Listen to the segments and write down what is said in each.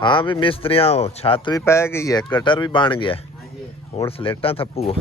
हाँ भी मिस्त्रियां हो छत भी पै गई है कटर भी बन गया ਹੁਣ ਸਲੇਟਾਂ ਥੱਪੂ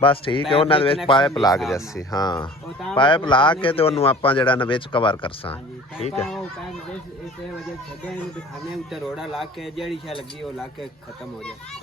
ਬਸ ਠੀਕ ਹੈ ਉਹਨਾਂ ਦੇ ਵਿੱਚ ਪਾਈਪ ਲੱਗ ਜਾਸੀ ਹਾਂ ਪਾਈਪ ਲਾ ਕੇ ਤੇ ਉਹਨੂੰ ਆਪਾਂ ਜਿਹੜਾ ਨਾ ਵਿੱਚ ਕਵਰ ਕਰਸਾਂ ਠੀਕ ਹੈ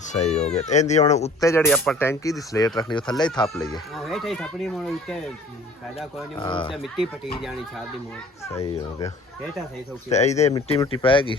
ਸਹੀ ਹੋ ਗਿਆ ਇਹਦੀ ਹੁਣ ਉੱਤੇ ਜਿਹੜੀ ਆਪਾਂ ਟੈਂਕੀ ਦੀ ਸਲੇਟ ਰੱਖਣੀ ਉਹ ਥੱਲੇ ਹੀ ਥੱਪ ਲਈਏ ਸਹੀ ਹੋ ਗਿਆ ਤੇ ਇਹਦੇ ਮਿੱਟੀ ਮਿੱਟੀ ਪੈ ਗਈ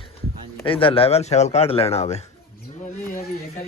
ਇਹਦਾ ਲੈਵਲ ਸ਼ੈਵਲ ਕੱਢ ਲੈਣਾ ਹੋਵੇ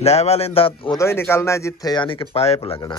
ਲੈਵਲ ਇਹਦਾ ਉਦੋਂ ਹੀ ਨਿਕਲਣਾ ਜਿੱਥੇ ਯਾਨੀ ਕਿ ਪਾਈਪ ਲੱਗਣਾ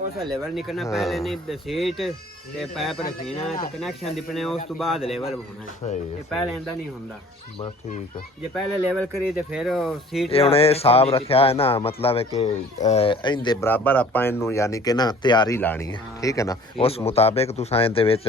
ਉਸ ਲੈਵਲ ਨਿਕਲਣਾ ਪਹਿਲੇ ਨਹੀਂ ਸੀਟ ਤੇ ਪਾਈਪ ਰੱਖਣਾ ਤੇ ਕਨੈਕਸ਼ਨ ਦਿਪਣੇ ਉਸ ਤੋਂ ਬਾਅਦ ਲੈਵਲ ਹੋਣਾ ਇਹ ਪਹਿਲੇ ਇਹਦਾ ਨਹੀਂ ਹੁੰਦਾ ਬਸ ਠੀਕ ਹੈ ਜੇ ਪਹਿਲੇ ਲੈਵਲ ਕਰੀ ਤੇ ਫਿਰ ਸੀਟ ਇਹ ਹੁਣ ਇਹ ਹਿਸਾਬ ਰੱਖਿਆ ਹੈ ਨਾ ਮਤਲਬ ਹੈ ਕਿ ਇਹਦੇ ਬਰਾਬਰ ਆਪਾਂ ਇਹਨੂੰ ਯਾਨੀ ਕਿ ਨਾ ਤਿਆਰੀ ਲਾਣੀ ਹੈ ਠੀਕ ਹੈ ਨਾ ਉਸ ਮੁਤਾਬਿਕ ਤੁਸੀਂ ਇਹਦੇ ਵਿੱਚ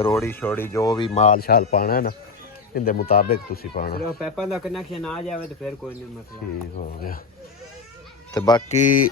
ਰੋੜੀ ਛੋੜੀ ਜੋ ਵੀ ਮਾਲ ਸ਼ਾਲ ਪਾਣਾ ਨਾ ਇਹਦੇ ਮੁਤਾਬਿਕ ਤੁਸੀਂ ਪਾਣਾ ਪਾਈਪਾਂ ਦਾ ਕਨੈਕਸ਼ਨ ਆ ਜਾਵੇ ਤੇ ਫਿਰ ਕੋਈ ਨਹੀਂ ਮਸਲਾ ਠੀਕ ਹੋ ਗਿਆ ਤੇ ਬਾਕੀ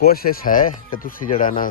ਕੋਸ਼ਿਸ਼ ਹੈ ਕਿ ਤੁਸੀਂ ਜਿਹੜਾ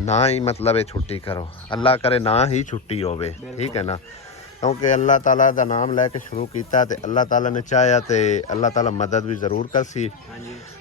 ਨਾ ਹੀ ਮਤਲਬ ਇਹ ਛੁੱਟੀ ਕਰੋ ਅੱਲਾ ਕਰੇ ਨਾ ਹੀ ਛੁੱਟੀ ਹੋਵੇ ਠੀਕ ਹੈ ਨਾ ਕਿਉਂਕਿ ਅੱਲਾਹ ਤਾਲਾ ਦਾ ਨਾਮ ਲੈ ਕੇ ਸ਼ੁਰੂ ਕੀਤਾ ਤੇ ਅੱਲਾਹ ਤਾਲਾ ਨੇ ਚਾਹਿਆ ਤੇ ਅੱਲਾਹ ਤਾਲਾ ਮਦਦ ਵੀ ਜ਼ਰੂਰ ਕਰਸੀ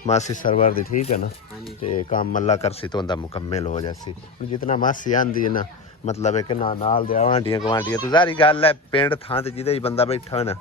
ਮਾਸੀ ਸਰਵਰ ਦੀ ਠੀਕ ਹੈ ਨਾ ਤੇ ਕੰਮ ਅੱਲਾ ਕਰਸੀ ਤਾਂ ਉਹਦਾ ਮੁਕੰਮਲ ਹੋ ਜਾਸੀ ਜਿਤਨਾ ਮਾਸੀ ਆਂਦੀ ਹੈ ਨਾ मतलब है कि नाल दे आंडियां गवांडियां तो सारी गल है पिंड थां ते जिदे बंदा बैठा हो ना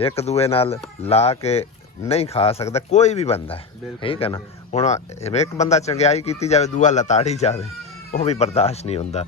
एक दूए नाल ला के नहीं खा सकता कोई भी बंदा ठीक है ना हुण एक बंदा चंगियाई कीती जावे दूआ लताड़ी जावे वो भी बर्दाश्त नहीं हुंदा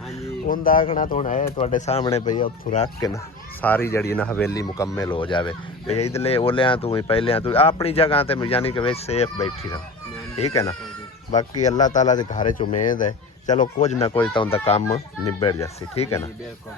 उंदा आखना तो हुण है तुहाडे सामने पई उत्थों रख के ना सारी जड़ी ना हवेली मुकम्मल हो जावे ते इधरले ओलियां तू पहलियां तू अपनी जगह ते यानी कि विच सेफ बैठी रह ठीक है ना बाकी अल्लाह ताला दे घर च उम्मीद है चलो कुछ ना कुछ तो उनका काम निबड़ जासी ठीक है ना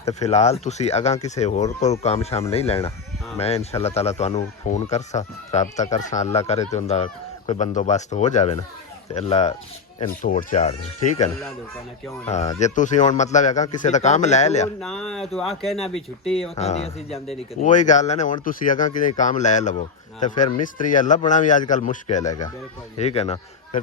तो फिलहाल तुसी अगा किसी होर को काम शाम नहीं लेना मैं इंशाल्लाह ताला तुहानू फोन करसा राबता करसा अल्लाह करे तो उनका कोई बंदोबस्त हो जाए ना तो अल्लाह इन तोड़ चाड़ दे ठीक है ना हाँ जे तुसी हुण मतलब है किसी का काम लै लिया ना तू आ कहना भी छुट्टी ओथों दी ਅਸੀਂ ਜਾਂਦੇ ਨਹੀਂ ਕਦੇ वही गल है ना हुण तुसी अगा किसी काम लै लवो तो फिर मिस्त्री लभना भी अजकल मुश्किल हैगा ठीक है ना फिर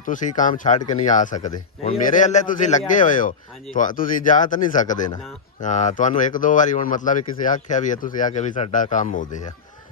तुसी काम छाड़ के नहीं आ सकते हुण मेरे हल्ले तुसी लगे हुए हो तुसी जा तो नहीं सकते ना हाँ तुहानू एक दो बारी हुण मतलब किसी आख्या भी है तुसी आके भी साडा काम हो दे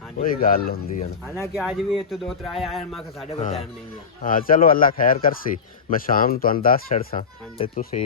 वही गल हुंदी है ना हालांकि आज भी इत्थों दो त्रै आए मैं कि साडे कोल टाइम नहीं है हाँ चलो अल्लाह खैर करसी मैं शाम नूं तुहानू दस छड़सा ते तुसी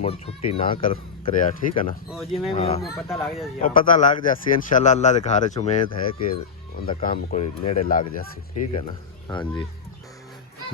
मुड़ छुट्टी ना करिया ठीक है ना ओ जिवें भी ओनू पता लग जासी ओ पता लग जासी इंशाल्लाह अल्लाह दे घर च उम्मीद है कि उनका काम कोई नेड़े लग जासी ठीक है ना हाँ जी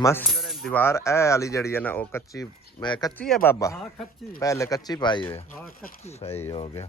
मस्जिद दीवार ए वाली जड़ी है ना वो कच्ची मैं कच्ची है बाबा पहले कच्ची पाई हुई सही हो गया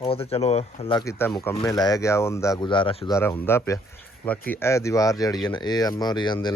वो तो चलो अल्लाह कीता मुकम्मल लै गया उनका गुजारा शुजारा हुंदा पिया बाकी ए दीवार जड़ी है ना ये अम्मा होरी आंदे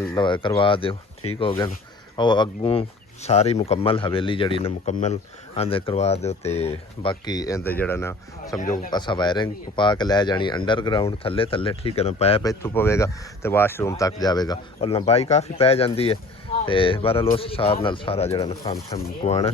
करवा दिओ ठीक हो गया ना और अग्गों सारी मुकम्मल हवेली जड़ी ने मुकम्मल आंदे करवा दिओ ते बाकी इहदे जेड़ा ना समझो असा वायरिंग पा के लै जानी अंडरग्राउंड थल्ले थल्ले ठीक है ना पैप इत्थों पवेगा ते वाशरूम तक जाएगा और लंबाई काफ़ी पै जाती है तो बहरहाल उस हिसाब नाल सारा जेड़ा ना काम शम मुकवाना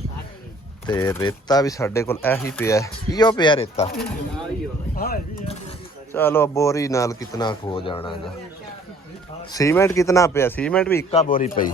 ते रेता भी साडे कोल ऐही पिया इहो पिया रेता चलो बोरी नाल कितना खो जाना जा सीमेंट कितना पिया सीमेंट भी इक्का बोरी पई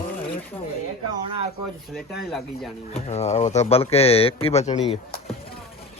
हाँ वो तो बल्कि एक ही बचनी है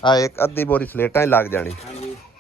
हाँ एक अद्धी बोरी स्लेटा ही लग जानी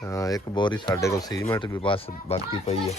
हाँ एक बोरी साडे कोल सीमेंट भी बस बाकी पई है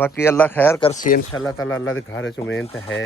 बाकी अल्लाह खैर करसी इंशाल्लाह ताला अल्लाह दे घर च मेहनत है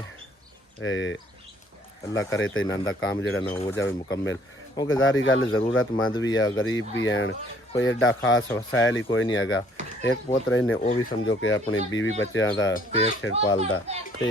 अल्लाह करे तो इन्हां दा काम जिहड़ा ना हो जाए मुकम्मल क्योंकि सारी गल जरूरतमंद भी है गरीब भी हैं कोई एडा खास वसायल ही कोई नहीं हैगा एक पुत्र इन्हें वो भी समझो कि अपनी बीवी बच्चों का पेट शेट पालदा ते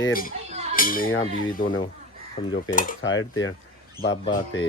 मियाँ बीवी दोनों समझो कि एक साइड ते हैं बाबा ते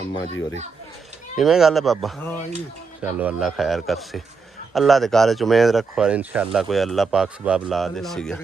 अम्मा जी होरी इवें गल है बाबा चलो अल्लाह खैर करसी अल्लाह दे घर च उम्मीद रखो इंशाअल्लाह कोई अल्लाह पाक सबब ला देसीगा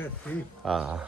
हाँ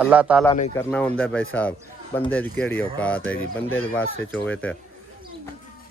अल्लाह ताला नहीं करना हुंदा भाई साहब बंदे दी केड़ी औकात हैगी बंदे दे वास्ते च होवे ते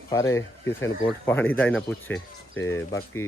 सारे किसी ने घुट पानी दा ही ना पूछे ते बाकी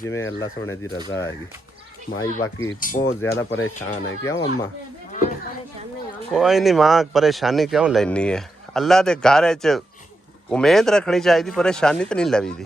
जिवें अल्लाह सोने दी रजा हैगी माई बाकी बहुत ज़्यादा परेशान है क्यों अम्मा कोई नहीं माँ परेशानी क्यों लेनी है अल्लाह दे घर च उम्मीद रखनी चाहिए परेशानी तो नहीं लवी दी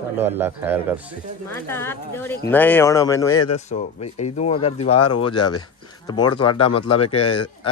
चलो अल्लाह खैर करसी नहीं हुण मैनू ये दसो भी इदों अगर दीवार हो जाए तो मुड़ तुहाडा मतलब है कि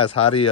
सारी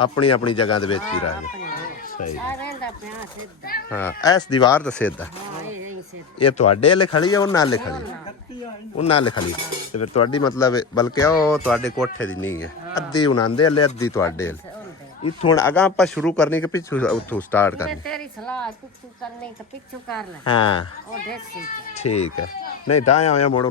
अपनी अपनी जगह दे विच ही रह जाए ਸਹੀ ਸਾਰਿਆਂ ਦਾ ਪਿਆ ਸਿੱਧਾ ਹਾਂ ਇਸ ਦੀਵਾਰ ਦਾ ਸਿੱਧਾ ਹਾਂ ਇਹ ਸਿੱਧਾ ਇਹ ਤੁਹਾਡੇ ਵਾਲੇ ਖੜੀ ਆ ਉਹਨਾਂ ਵਾਲੇ ਖੜੀ ਉਹਨਾਂ ਵਾਲੇ ਖੜੀ ਤੇ ਫਿਰ ਤੁਹਾਡੀ ਮਤਲਬ ਬਲਕਿ ਉਹ ਤੁਹਾਡੇ ਕੋਠੇ ਦੀ ਨਹੀਂ ਹੈ ਅੱਧੀ ਉਹਨਾਂ ਦੇ ਵਾਲੇ ਅੱਧੀ ਤੁਹਾਡੇ ਵਾਲੇ ਇੱਥੋਂ ਹੁਣ ਅਗਾਂਹ ਆਪਾਂ ਸ਼ੁਰੂ ਕਰਨੀ ਕਿ ਪਿੱਛੋਂ ਉੱਥੋਂ ਸਟਾਰਟ ਕਰਨੀ ਤੇਰੀ ਸਲਾਹ ਪਿੱਛੂ ਕਰਨੀ ਤਾਂ ਪਿੱਛੂ ਕਰ ਲੈ ਹਾਂ ਉਹ ਦੇਸੀ ਠੀਕ ਹੈ ਨਹੀਂ ਤਾਂ ਆਇਆ ਮੋੜੋ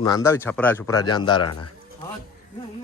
ਨਾਂਦਾ ਵੀ ਛਪਰਾ ਛੁਪਰਾ ਜਾਂਦਾ ਰਹਿਣਾ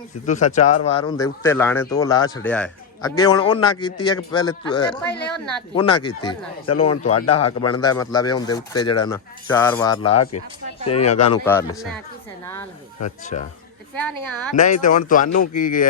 ਜੇ ਤੁਸੀਂ 4 ਵਾਰ ਹੁੰਦੇ ਉੱਤੇ ਲਾਣੇ ਤੋਂ ਉਹ ਲਾ ਛੜਿਆ ਹੈ ਅੱਗੇ ਹੁਣ ਉਹਨਾਂ ਕੀਤੀ ਹੈ ਕਿ ਪਹਿਲੇ ਪਹਿਲੇ ਉਹਨਾਂ ਕੀ ਉਹਨਾਂ ਕੀਤੀ ਚਲੋ ਹੁਣ ਤੁਹਾਡਾ ਹੱਕ ਬਣਦਾ ਮਤਲਬ ਇਹ ਹੁੰਦੇ ਉੱਤੇ ਜਿਹੜਾ ਨਾ 4 ਵਾਰ ਲਾ ਕੇ ਤੇ ਅਗਾਂ ਨੂੰ ਕਰ ਲਿਆ ਮੈਂ ਕਿਸੇ ਨਾਲ ਵੀ ਅੱਛਾ ਤੇ ਪਿਆਨੀਆਂ ਨਹੀਂ ਤੇ ਹੁਣ ਤੁਹਾਨੂੰ ਕੀ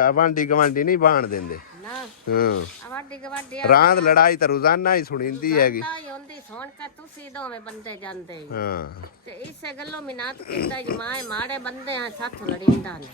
ਆਵਾਂਡੀ ਗਵਾਂਡੀ ਨਹੀਂ ਬਾਣ ਦਿੰਦੇ ਨਾ ਹਾਂ ਆਵਾਡੀ ਗਵਾਡੀ ਰਾਤ ਲੜਾਈ ਤਾਂ ਰੋਜ਼ਾਨਾ ਹੀ ਸੁਣੀਂਦੀ ਹੈਗੀ ਆਈ ਹੁੰਦੀ ਸੌਣ ਕਾ ਤੁਸੀਂ ਦੋਵੇਂ ਬੰਦੇ ਜਾਂਦੇ ਹੀ। ਹਾਂ ਤੇ ਇਸੇ ਗੱਲੋਂ ਮਿਨਾਤ ਕੀਤਾ ਜਮਾਏ ਮਾੜੇ ਬੰਦੇ ਆ ਸਾਥ ਲੜਿੰਦਾ ਨੇ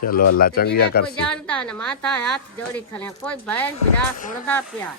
ਚਲੋ ਅੱਲਾ ਚੰਗੀਆਂ ਕੋਈ ਕਰਸੀ ਜਾਣਦਾ ਨਾ ਮਾਤਾ ਹੱਥ ਜੋੜੀ ਖੜਿਆ ਕੋਈ ਬੈਨ ਬਿਰਾ ਸੁਣਦਾ ਪਿਆ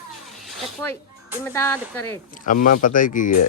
ਤੇ ਕੋਈ ਇਮਦਾਦ ਕਰੇ ਅੰਮਾ ਪਤਾ ਹੀ ਕੀ ਹੈ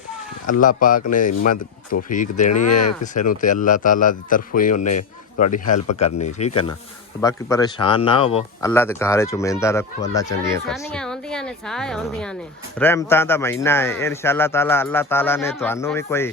ਅੱਲਾ ਪਾਕ ਨੇ ਹਿੰਮਤ ਤੌਫੀਕ ਦੇਣੀ ਹੈ ਕਿਸੇ ਨੂੰ ਤੇ ਅੱਲਾ ਤਾਲਾ ਦੀ ਤਰਫੋਂ ਹੀ ਉਹਨੇ ਤੁਹਾਡੀ ਹੈਲਪ ਕਰਨੀ ਠੀਕ ਹੈ ਨਾ ਤੇ ਬਾਕੀ ਪਰੇਸ਼ਾਨ ਨਾ ਹੋਵੋ ਅੱਲਾ ਦੇ ਘਾਰੇ ਚ ਉਮੀਦਾਂ ਰੱਖੋ ਅੱਲਾ ਚੰਗੀਆਂ ਕਰਸੀ ਸਾਨੀਆਂ ਹੁੰਦੀਆਂ ਨੇ ਸਾਹ ਹੁੰਦੀਆਂ ਨੇ ਰਹਿਮਤਾਂ ਦਾ ਮਹੀਨਾ ਹੈ ਇਨਸ਼ਾਅੱਲਾ ਤਾਲਾ ਅੱਲਾ ਤਾਲਾ ਨੇ ਤੁਹਾਨੂੰ ਵੀ ਕੋਈ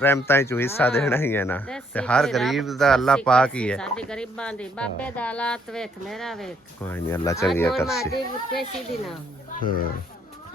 ਰਹਿਮਤਾਂ ਚ ਹਿੱਸਾ ਦੇਣਾ ਹੀ ਹੈ ਨਾ ਤੇ ਹਰ ਗਰੀਬ ਦਾ ਅੱਲਾ ਪਾਕ ਹੀ ਹੈ ਸਾਡੇ ਗਰੀਬਾਂ ਦੇ ਬਾਬੇ ਦਾ ਹਾਲਾਤ ਵੇਖ ਮੇਰਾ ਵੇਖ ਕੋਈ ਨਹੀਂ ਅੱਲਾ ਚੰਗੀਆਂ ਕਰਸੀ ਮਾਦੀ ਪੇਸ਼ੀ ਦੀ ਨਾ ਹਾਂ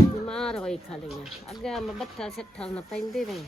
ਬਿਮਾਰ ਹੋਈ ਖਲੀਆਂ ਅੱਗੇ ਮੈਂ ਬੱਠਾ ਸੱਠਾ ਨਾ ਪੈਂਦੀ ਰਹੀ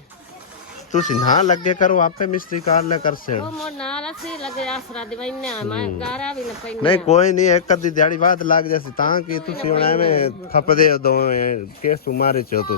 ਤੁਸੀਂ ਨਾ ਲੱਗੇ ਕਰੋ ਆਪੇ ਮਿਸਤਰੀ ਕਾਰ ਲੈ ਕਰ ਸੇ ਉਹ ਮੋਰ ਨਾਲ ਅਸੀਂ ਲੱਗੇ ਆਸਰਾ ਦਿਵਾਈਨੇ ਮੈਂ ਗਾਰਾ ਵੀ ਨਾ ਪੈਂਦੀ ਨਹੀਂ ਕੋਈ ਨਹੀਂ ਇੱਕ ਅੱਧੀ ਦਿਹਾੜੀ ਬਾਅਦ ਲੱਗ ਜਾਸੀ ਤਾਂ ਕਿ ਤੁਸੀਂ ਹੁਣ ਐਵੇਂ ਖੱਪਦੇ ਹੋ ਦੋਵੇਂ ਕਿਸ ਉਮਰ ਚ ਹੋ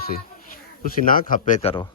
ਤੁਸੀਂ ਨਾ ਖੱਪੇ ਕਰੋ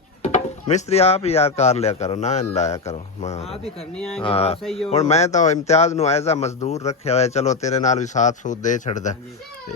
ਮਿਸਤਰੀ ਆਪ ਹੀ ਯਾਰ ਕਰ ਲਿਆ ਕਰੋ ਨਾ ਲਾਇਆ ਕਰੋ ਆਪ ਹੀ ਕਰਨੀ ਆਏਗੀ ਹਾਂ ਬਸ ਇਹੀ ਹੁਣ ਮੈਂ ਤਾਂ ਇਮਤਿਆਜ਼ ਨੂੰ ਐਜ਼ ਆ ਮਜ਼ਦੂਰ ਰੱਖਿਆ ਹੋਇਆ ਚਲੋ ਤੇਰੇ ਨਾਲ ਵੀ ਸਾਥ ਸੂਤ ਦੇ ਛੱਡਦਾ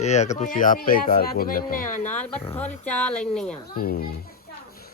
ਇਹ ਹੈ ਕਿ ਤੁਸੀਂ ਆਪੇ ਹੀ ਕਾਰ ਕੋਲ ਲੈ ਨਾਲ ਬੱਠੋ ਚਾ ਲੈਣੀਆਂ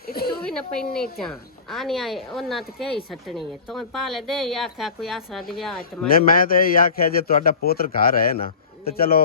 ਇਤੂ ਵੀ ਨਾ ਪੈਣੀ ਚਾ ਆਨੀ ਆਏ ਉਹਨਾਂ ਤੇ ਕਹੀ ਸੱਟਣੀ ਹੈ ਤੂੰ ਪਾਲੇ ਦੇ ਆਖਿਆ ਕੋਈ ਆਸਰਾ ਦੇ ਵਿਆਹ ਤੇ ਨਹੀਂ ਮੈਂ ਤਾਂ ਇਹ ਆਖਿਆ ਜੇ ਤੁਹਾਡਾ ਪੋਤਰ ਘਰ ਹੈ ਨਾ ਤੇ ਚਲੋ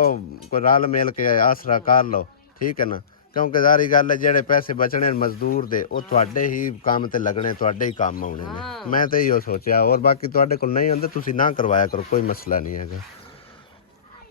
ਕੋਈ ਰਲ ਮਿਲ ਕੇ ਆਸਰਾ ਕਰ ਲਓ ਠੀਕ ਹੈ ਨਾ ਕਿਉਂਕਿ ਜ਼ਾਰੀ ਗੱਲ ਹੈ ਜਿਹੜੇ ਪੈਸੇ ਬਚਣੇ ਮਜ਼ਦੂਰ ਦੇ ਉਹ ਤੁਹਾਡੇ ਹੀ ਕੰਮ ਤੇ ਲੱਗਣੇ ਤੁਹਾਡੇ ਹੀ ਕੰਮ ਆਉਣੇ ਨੇ ਮੈਂ ਤਾਂ ਇਹੋ ਸੋਚਿਆ ਔਰ ਬਾਕੀ ਤੁਹਾਡੇ ਕੋਲ ਨਹੀਂ ਹੁੰਦੇ ਤੁਸੀਂ ਨਾ ਕਰਵਾਇਆ ਕਰੋ ਕੋਈ ਮਸਲਾ ਨਹੀਂ ਹੈਗਾ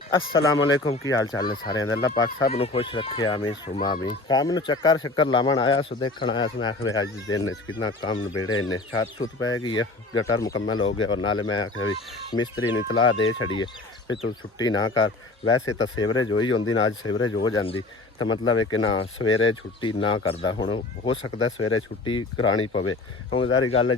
अस्सलाम वालेकुम की हाल चाल ने सारे अल्लाह पाक सब नु खुश रखे आमीन सुमा भी काम नु चक्कर शक्कर लावन आया सो देखण आया मैं आखिर आज दिन कितना काम नबेड़े ने छत छुत पै गई है गटर मुकम्मल हो गया और नाले मैं आखिर मिस्त्री ने इतलाह दे छड़ी है भी तू छुट्टी ना कर वैसे तो सेवरेज हो ही होंदी ना अज सेवरेज हो जाती तो मतलब है कि ना सवेरे छुट्टी ना करदा हुण हो सकता सवेरे छुट्टी करानी पवे क्योंकि सारी गल है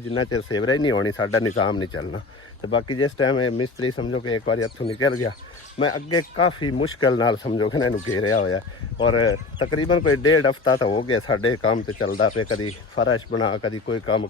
जिन्ना चिर सेवरेज नहीं होनी साडा निज़ाम नहीं चलना तो बाकी जिस टाइम मिस्त्री समझो कि एक बार हथों निकल गया मैं अगे काफ़ी मुश्किल नाल समझो कि इन्हू घेरिया होया और तकरीबन कोई 1.5 हफ्ता तो हो गया साडे काम तो चलता पे कभी फर्श बना कभी कोई काम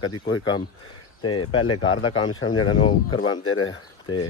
तो पहले घर का काम शाम जरा करवाते रहे तो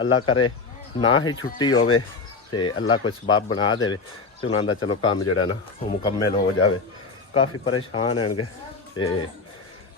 अल्लाह करे ना ही छुट्टी होवे तो अल्लाह कोई सबब बना दे तो उन्होंने चलो काम जरा ना वो मुकम्मल हो जाए काफ़ी परेशान हैं तो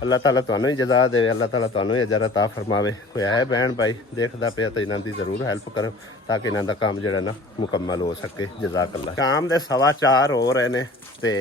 अल्लाह ताला तुहानू ही जजा दे अल्लाह ताला तुहानू ही अजर अता फरमावे कोई है बहन भाई देखदा पिया तो इन्हां दी जरूर हेल्प करो ताकि इन्हां दा काम जरा ना मुकम्मल हो सके जजाक अल्लाह शाम दे 4:15 हो रहे ने ते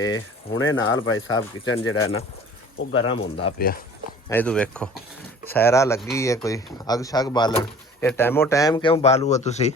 हुणे नाल भाई साहब किचन जरा ना वो गर्म होंदा पिया ए तू वेखो सैरा लगी है कोई अग शग बालन ये टाइमो टाइम क्यों बालू हो तुसी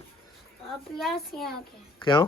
क्यों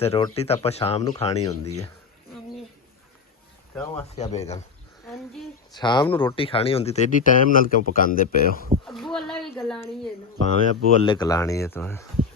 ते रोटी तो आपां शाम नू खानी हुंदी है क्यों आसिया बेगम शाम ਨੂੰ ਰੋਟੀ ਖਾਣੀ ਹੁੰਦੀ ਤੇ ਏਡੀ ਟਾਈਮ ਨਾਲ ਕਿਉਂ ਪਕਾਉਂਦੇ ਪਏ ਹੋ ਅੱਬੂ ਅੱਲਾ ਵੀ ਗਲਾਣੀ ਹੈ ਭਾਵੇਂ ਅੱਬੂ ਅੱਲੇ ਕਲਾਣੀ ਹੈ ਤੂੰ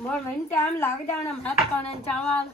ਮੋਰ ਮੈਨੂੰ ਟਾਈਮ ਲੱਗ ਜਾਣਾ ਮੈਂ ਪਕਾਉਣਾ ਚਾਵਲ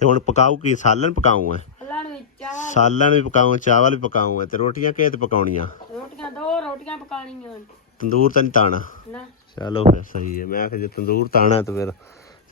ਤੇ ਹੁਣ ਪਕਾਉ ਕੀ ਸਾਲਨ ਪਕਾਉ ਹੈ ਅੱਲਾ ਨੂੰ ਚਾਵਲ ਸਾਲਨ ਵੀ ਪਕਾਉ ਚਾਵਲ ਵੀ ਪਕਾਉ ਹੈ ਤੇ ਰੋਟੀਆਂ ਕਿਹ ਤੇ ਪਕਾਉਣੀਆਂ ਰੋਟੀਆਂ 2 ਰੋਟੀਆਂ ਪਕਾਣੀਆਂ ਤੰਦੂਰ ਤਾਂ ਨਹੀਂ ਤਾਣਾ ਨਾ ਚਲੋ ਫਿਰ ਸਹੀ ਹੈ ਮੈਂ ਕਿਹਾ ਜੇ ਤੰਦੂਰ ਤਾਣਾ ਤਾਂ ਫਿਰ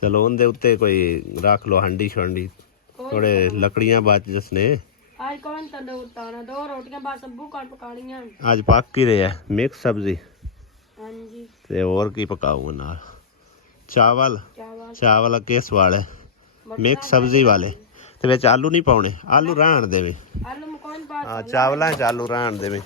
ਚਲੋ ਉਹਦੇ ਉੱਤੇ ਕੋਈ ਰੱਖ ਲਓ ਹੰਡੀ ਛੰਡੀ ਥੋੜੇ ਲੱਕੜੀਆਂ ਬਚ ਜਸਨੇ आज कौन तंदूर ताना 2 रोटियां बस अब्बू काट पकाणियां आज पक ही रहा मिक्स सब्जी हां जी ते और की पकाऊंगा ना चावल किस वाले मिक्स सब्जी वाले ते विच आलू नहीं पाउणे आलू रहण देवे आलू में कौन पा हां चावलां च आलू रहण देवे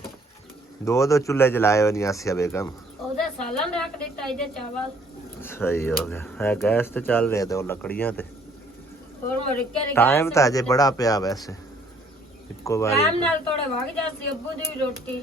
दो चुल्हे जलाए हुए नहीं आसिया बेगम ओदे सालन रख देता इधर चावल सही हो गया है गैस ते चल रहे ते लकड़ियां ते और मरके टाइम तो अजे बड़ा पिया वैसे ਇੱਕੋ ਵਾਰੀ ਟਾਈਮ ਨਾਲ ਥੋੜੇ ਵਗ ਜਾਂਦੀ ਅੱਬੂ ਦੀ ਵੀ ਰੋਟੀ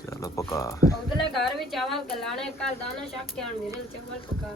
ਚਲੋ ਪਕਾ ਉਹਦੇ ਘਰ ਵੀ ਚਾਵਲ ਗਲਾਣੇ ਕੱਲ ਦਾਣਾ ਸ਼ੱਕ ਕੇ ਮੇਰੇ ਚਾਵਲ ਪਕਾ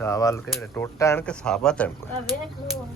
चावल के टोटा हैं कि साबत हैं ਆ ਵੇਖ ਲੋ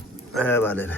ਇਹ ਵਾਲੇ ਨੇ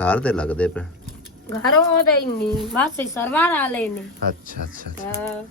ਘਰ ਦੇ ਲੱਗਦੇ ਪਏ ਘਰੋਂ ਉਹਦੇ ਇੰਨੀ ਬਸ ਸਰਵਾਰ ਵਾਲੇ ਨੇ ਅੱਛਾ ਅੱਛਾ ਅੱਛਾ। ਹਾਂ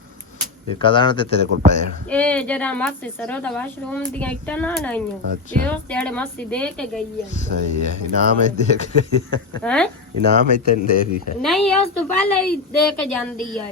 ਇਹ ਕਦਾਂ ਤੇ ਤੇਰੇ ਕੋਲ ਪਏ ਹਨ ਇਹ ਜਿਹੜਾ ਮਾਸੀ ਸਰੋਂ ਦਾ ਵਾਸ਼ਰੂਮ ਦੀਆਂ ਇੱਟਾਂ ਨਾ ਆਈਆਂ ਅੱਛਾ। ਇਹ ਉਸ ਜਿਹੜੇ ਮਾਸੀ ਦੇ ਕੇ ਗਈ ਹੈ ਸਹੀ ਹੈ ਇਨਾਮ ਇਹ ਦੇਖ ਗਈ ਹੈ ਹੈ ਇਨਾਮ ਇਹ ਤੈਨੂੰ ਦੇ ਗਈ ਹੈ ਨਹੀਂ ਉਸ ਤੋਂ ਪਹਿਲੇ ਹੀ ਦੇ ਕੇ ਜਾਂਦੀ ਆ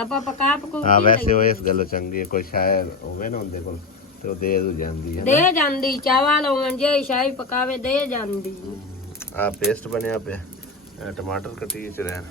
ਆਪਾਂ ਪਕਾ ਪਕੂ ਹਾਂ ਵੈਸੇ ਉਹ ਇਸ ਗੱਲੋਂ ਚੰਗੀ ਹੈ ਕੋਈ ਸ਼ਾਇਰ ਹੋਵੇ ਨਾ ਉਹਦੇ ਕੋਲ ਤੇ ਉਹ ਦੇ ਦੂ ਜਾਂਦੀ ਹੈ ਦੇ ਜਾਂਦੀ ਚਾਵਲ ਹੋਣ ਜੇ ਸ਼ਾਹੀ ਪਕਾਵੇ ਦੇ ਜਾਂਦੀ ਆ ਪੇਸਟ ਬਣਿਆ ਪਿਆ ਇਹ ਟਮਾਟਰ ਕੱਟੀ ਚ ਰਹਿਣ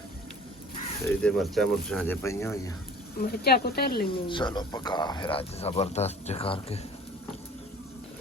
ਤੇ ਇਹਦੇ ਮਿਰਚਾਂ ਮੁਰਚਾਂ ਜੇ ਪਈਆਂ ਹੋਈਆਂ ਮਿਰਚਾਂ ਕੁਤਰ ਲਈਆਂ ਚਲੋ ਪਕਾ ਫਿਰ ਅੱਜ ਜ਼ਬਰਦਸਤ ਜੇ ਕਰਕੇ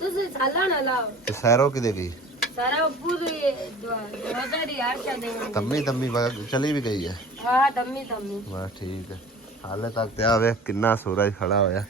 ਤੁਸੀਂ ਸਾਲਾ ਨਾ ਲਾਓ ਤੇ ਸੈਰੋ ਕਿਦੇ ਗਈ ਸਾਰਾ ਪੂਰੀ ਦਵਾਜ਼ਾ ਦੀ ਆਰਚਾ ਦੇ ਤੰਮੀ ਤੰਮੀ ਚਲੀ ਵੀ ਗਈ ਹੈ ਹਾਂ ਦਮੀ ਦਮੀ ਬਸ ਠੀਕ ਹੈ ਹਾਲੇ ਤੱਕ ਤੇ ਆਵੇ ਕਿੰਨਾ ਸੂਰਜ ਖੜਾ ਹੋਇਆ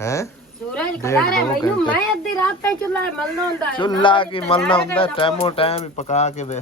ਹੈ ਸੂਰਜ ਖੜਾ ਰਿਹਾ ਮੈਨੂੰ ਮੈਂ ਅੱਧੀ ਰਾਤ ਤੇ ਚੁੱਲ੍ਹਾ ਮਲਣਾ ਹੁੰਦਾ ਹੈ ਚੁੱਲਾ ਕੀ ਮਲਣਾ ਹੁੰਦਾ ਟਾਈਮੋ ਟਾਈਮ ਹੀ ਪਕਾ ਕੇ ਵੇ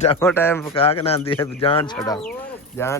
ਟਾਈਮੋ ਟਾਈਮ ਪਕਾ ਕੇ ਨਾ ਆਂਦੀ ਹੈ ਜਾਨ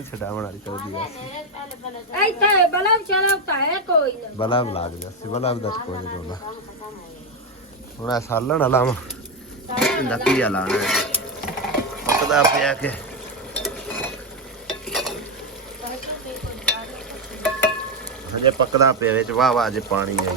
ਛਡਾਉਣ ਵਾਲੀ ਚਾਹੀਦੀ ਹੈ ਇੱਥੇ ਬਲਬ ਚਲਾਉਂਦਾ ਹੈ ਕੋਈ ਨਾ ਬਲਬ ਲੱਗ ਜਾ ਸੀ ਬਲਬ ਦਾ ਕੋਈ ਨਹੀਂ ਰੋਣਾ ਹੁਣ ਇਹ ਸਾਲਣ ਵਾਲਾ ਵਾ ਇਹਦਾ ਕੀ ਲਾਣਾ ਪੱਕਦਾ ਪਿਆ ਕਿ ਹਜੇ ਪੱਕਦਾ ਪਿਆ ਵਿੱਚ ਵਾਹ ਵਾਹ ਜੇ ਪਾਣੀ ਹੈ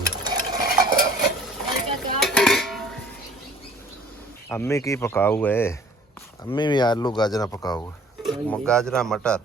अम्मी की पकाऊ है अम्मी भी आलू गाजरा पकाऊ गाजरा मटर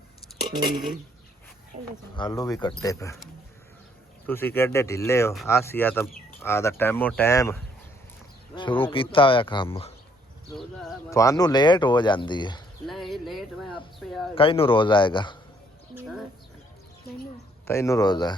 आलू भी कट्टे पे तुसी केडे ढिले हो आसिया तो आदा टाइमो टाइम शुरू किया होया काम थानू लेट हो जाती है नहीं लेट मैं आपे आ कई नू रोज आएगा तैनू रोज है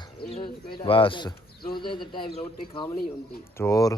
बस रोजे ਦੇ ਟਾਈਮ ਰੋਟੀ ਖਾਣੀ ਹੁੰਦੀ और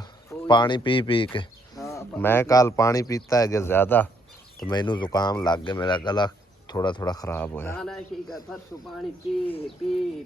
पानी पी पी के मैं कल पानी पीता है ज्यादा तो मैनू जुकाम लग गया मेरा गला थोड़ा थोड़ा खराब होया ਨਾ ਠੀਕ ਹੈ ਪਰਸੋਂ ਪਾਣੀ ਪੀ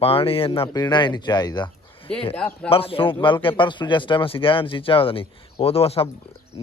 पानी इन्ना पीना ही नहीं चाहिए ਡੇਢਾ परसों बल्कि परसों जिस टाइम असं गए चीचा पता नहीं उदो सब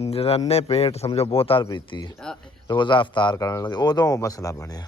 निरन्ने पेट समझो बोतल पीती है रोजा अवतार करने लगे उदो मसला बनया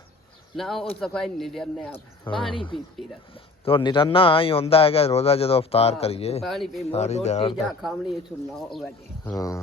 ਨਾ ਉਹ ਸਫਾਈ ਨਹੀਂ ਕਰਨੇ ਆਪ ਪਾਣੀ ਪੀਤੀ ਰੱਖਦਾ तो निरन्ना ही होंदा है रोजा जो अवतार करिए ਪਾਣੀ ਪੀ ਮੋ ਰੋਟੀ ਜਾ ਖਾਣੀ ਸੁਣਨਾ ਹੋਗਾ ਜੀ हाँ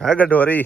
है गडोरी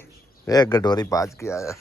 ये गडोरी पाज के आया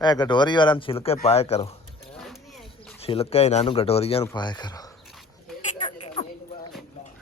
ए गडोरी वाला छिलके पाए करो छिलके इन्हों गडोरिया पाए करो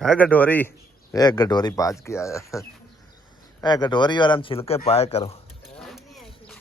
है गडोरी ये गडोरी पाज के आया ए गडोरी वाला छिलके पाए करो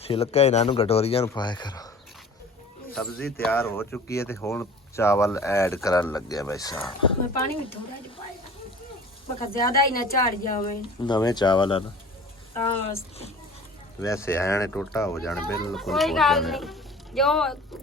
छिलके इन्हों गडोरिया पाए करो सब्जी तैयार हो चुकी है तो हुण चावल ऐड करन लगे भाई साहब मैं पानी में थोड़ा जिहा पाया मैं कहा ज्यादा ही ना झाड़ जावे नवे चावल है ना हाँ वैसे आने टोटा हो जाने बिल्कुल कोई हो गल जाने। नहीं जो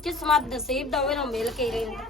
किस्मत नसीब दा होवे ना मिल के ही रहंदा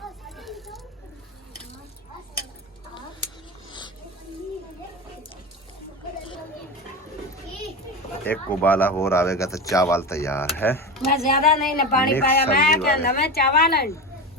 एक उबाला और आवेगा तो चावल तैयार है मैं ज्यादा नहीं ना पानी मिक्स पाया मैं सब्जी कहना मैं चावल हन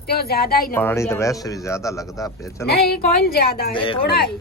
तो ज्यादा ही ना पानी तो जावे। वैसे भी ज्यादा लगता पे चलो नहीं कोई नहीं ज्यादा है देख थोड़ा लो। ही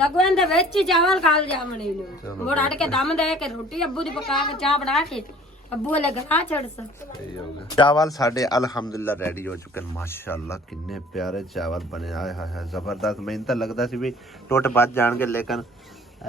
सगवन दे विच ही चावल काल जामणे नु चलो मोड़ हट के दम दे के रोटी अब्बू दी पका के चाह बना के अब्बू वाले गला चढ़ सा सही हो गया चावल साढ़े अल्हम्दुलिल्लाह रेडी हो चुके हैं माशाल्लाह किन्ने प्यारे चावल बने आए हाय जबरदस्त मैंने तो लगता सी भी टुट बच जाएंगे लेकिन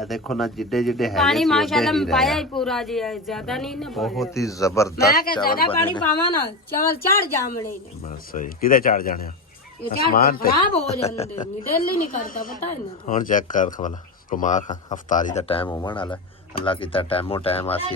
देखो ना जिड्डे जिड्डे है पानी माशाल्लाह में पाया ही पूरा जी है ज्यादा नहीं ना पाया बहुत ही मैं जबरदस्त के चावल ज्यादा बने पानी ने पावा ना चावल चढ़ जामणे ने बस सही किधे चाड़ जाने ये आसमान चावल ते खराब हो जांदे नहीं दिल नहीं करता पता है ना ਹੁਣ ਚੈੱਕ ਕਰ ਖਵਲਾ ਕੁਮਾਰ ਖਾਨ ਅਫਤਾਰੀ ਦਾ ਟਾਈਮ ਹੋਣ ਵਾਲਾ ਅੱਲਾ ਕੀਤਾ ਟਾਈਮੋ ਟਾਈਮ ਆਸੀ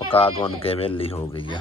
ਪਕਾ ਗੁੰਨ ਕੇ ਵੇਲੀ ਹੋ ਗਈ ਆ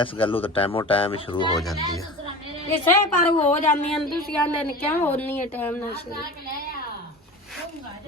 ਇਸ ਗੱਲੋਂ ਤਾਂ ਟਾਈਮੋ ਟਾਈਮ ਹੀ ਸ਼ੁਰੂ ਹੋ ਜਾਂਦੀ ਹੈ ਇਸੇ ਪਰ ਹੋ ਜਾਂਦੀਆਂ ਨੇ ਤੁਸੀਂ ਕਹਿੰਦੇ ਨੇ ਕਿਉਂ ਹੋਣੀ ਹੈ ਟਾਈਮ ਨਾਲ ਸ਼ੁਰੂ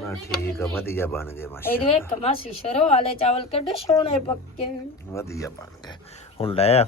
ਨਾ ਠੀਕ ਆ ਵਧੀਆ ਬਣ ਗਏ ਮਾਸ਼ਾ ਇਹਦੇ ਵਿੱਚ ਮਾਸੀ ਸ਼ਰੋ ਵਾਲੇ ਚਾਵਲ ਕਿੱਡੇ ਸੋਹਣੇ ਪੱਕੇ ਵਧੀਆ ਬਣ ਗਏ ਹੁਣ ਲੈ ਆ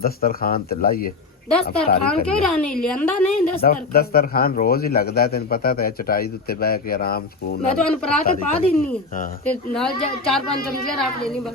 ਦਸਤਰਖਾਨ ਤੇ ਲਾਈਏ ਦਸਤਰਖਾਨ ਕਿਉਂ ਰਾਣੀ ਲਿਆਂਦਾ ਨਹੀਂ ਦਸਤਰਖਾਨ ਦਸਤਰਖਾਨ ਰੋਜ਼ ਹੀ ਲੱਗਦਾ ਹੈ, ਤੈਨੂੰ ਪਤਾ ਤਾਂ ਹੈ ਚਟਾਈ ਦੇ ਉੱਤੇ ਬਹਿ ਕੇ ਆਰਾਮ ਸਕੂਨ ਮੈਂ ਤੁਹਾਨੂੰ ਪਰਾਠੇ ਪਾ ਦਿੰਨੀ ਆ ਹਾਂ ਤੇ ਨਾਲ 4-5 ਚਮਚੇ ਰੱਖ ਲੈਣੀ ਬਸ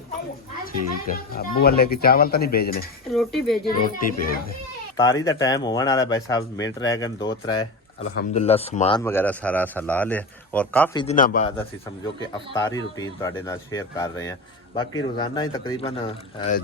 ਠੀਕ ਹੈ ਅੱਬੂ ਵਾਲੇ ਕਿ ਚਾਵਲ ਤਾਂ ਨਹੀਂ ਭੇਜਨੇ ਰੋਟੀ ਭੇਜ ਦਿਓ ਰੋਟੀ ਭੇਜ ਦੇ ਤਾਰੀ ਦਾ ਟਾਈਮ ਹੋਣ ਵਾਲਾ ਭਾਈ ਸਾਹਿਬ ਮਿੰਟ ਰਹਿ ਗਏ 2-3 ਅਲਹਮਦੁਲਿਲਾ ਸਮਾਨ ਵਗੈਰਾ ਸਾਰਾ ਅਸਾਂ ਲਾ ਲਿਆ ਔਰ ਕਾਫੀ ਦਿਨਾਂ ਬਾਅਦ ਅਸੀਂ ਸਮਝੋ ਕਿ ਅਫਤਾਰੀ ਰੂਟੀਨ ਤੁਹਾਡੇ ਨਾਲ ਸ਼ੇਅਰ ਕਰ ਰਹੇ ਹਾਂ। ਬਾਕੀ ਰੋਜ਼ਾਨਾ ਹੀ ਤਕਰੀਬਨ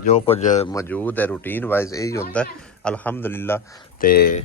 ਜੋ ਕੁਝ ਮੌਜੂਦ ਹੈ ਰੂਟੀਨ ਵਾਈਜ਼ ਇਹੀ ਹੁੰਦਾ ਅਲਹਮਦੁਲਿਲਾ। ਤੇ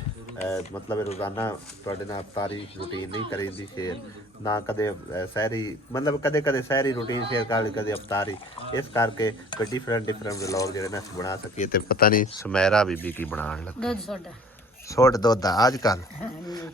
ਮਤਲਬ ਰੋਜ਼ਾਨਾ ਤੁਹਾਡੇ ਨਾਲ ਅਫਤਾਰੀ ਰੂਟੀਨ ਨਹੀਂ ਕਰੀਦੀ ਸ਼ੇਅਰ, ਨਾ ਕਦੇ ਸਹਿਰੀ ਮਤਲਬ ਕਦੇ ਕਦੇ ਸਹਿਰੀ ਰੂਟੀਨ ਸ਼ੇਅਰ ਕਰ ਲਈ, ਕਦੇ ਅਫਤਾਰੀ। ਇਸ ਕਰਕੇ ਫਿਰ ਡਿਫਰੈਂਟ ਵਲੌਗ ਜਿਹੜੇ ਨੇ ਅਸੀਂ ਬਣਾ ਸਕੀਏ। ਤੇ ਪਤਾ ਨਹੀਂ ਸਮੈਰਾ ਬੀਬੀ ਕੀ ਬਣਾਉਣ ਲੱਗੀ, ਸੁੱਟ ਦੁੱਧ ਅੱਜ ਕੱਲ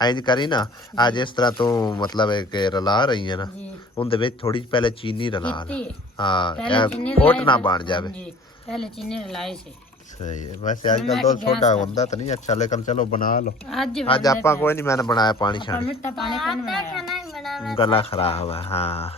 ਇੰਜ ਕਰੀ ਨਾ, ਅੱਜ ਇਸ ਤਰ੍ਹਾਂ ਤੂੰ ਮਤਲਬ ਕਿ ਰਲਾ ਰਹੀ ਹੈ ਨਾ, ਉਹਦੇ ਵਿੱਚ ਥੋੜੀ ਜਿਹੀ ਪਹਿਲੇ ਚੀਨੀ ਰਲਾ ਲੈ। ਹਾਂ ਫੋਟ ਨਾ ਬਣ ਜਾਵੇ, ਪਹਿਲੇ ਚੀਨੀ ਰਲਾਈ ਸੀ। ਸਹੀ ਹੈ। ਵੈਸੇ ਅੱਜ ਕੱਲ ਦੁੱਧ ਸੋਡਾ ਹੁੰਦਾ ਤਾਂ ਨਹੀਂ ਅੱਛਾ, ਲੇਕਿਨ ਚਲੋ ਬਣਾ ਲਓ। ਅੱਜ ਆਪਾਂ ਕੋਈ ਨਹੀਂ, ਮੈंने ਬਣਾਇਆ ਪਾਣੀ ਛਾਣੀ, ਮਿੱਠਾ ਪਾਣੀ ਕੌਣ ਬਣਾਇਆ? ਗਲਾ ਖਰਾਬ ਹੈ। ਹਾਂ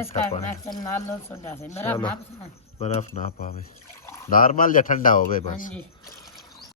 ਇਸ ਕਰਕੇ ਮੈਂ ਚੱਲ ਨਾਲ ਲੋ ਸੋਡਾ ਸੀ ਮੇਰਾ ਮਾਪ ਬਰਫ ਨਾ ਪਾਵੇ, ਨਾਰਮਲ ਜਾਂ ਠੰਡਾ ਹੋਵੇ ਬਸ। ਹਾਂਜੀ